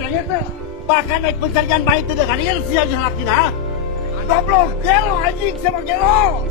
adanya teh. Bahkan naik pencarian bayi tidak kalian siapa yang lakin ha? Goblok, gelo anjing sama gelo.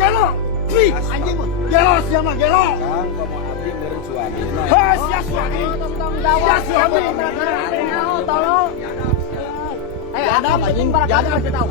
Gelo. Wih, anjing gelo siapa gelo? Kang, kamu abdi beri suami. Ha, siapa suami? Siapa suami? Tolong. Ada anjing barangkali kasih tahu.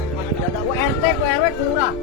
RT, RW, kelurah.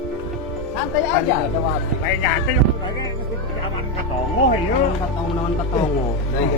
Santai aja jawab. Lain nyantai yang kayaknya aman katongo ya. Ketongo.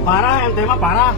Parah ente mah parah.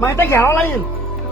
Main teh gelo lain.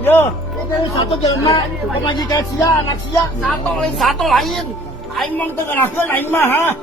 Yo, itu satu jelema pemajikan sia, anak sia, satu lain. Aing mah teu ngarakeun aing mah ha.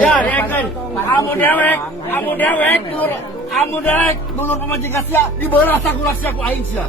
Ya, rekeun. Kamu dewek, dulur pemajikan sia dibeurah sakulah sia ku aing sia.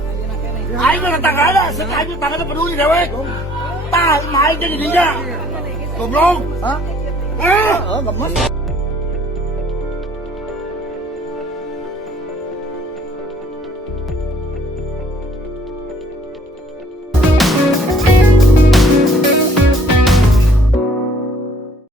Aing mah tanggana, sekali tanggana peduli dewek. Tah, main jadi dia. Goblok. Hah? Eh, Gemes.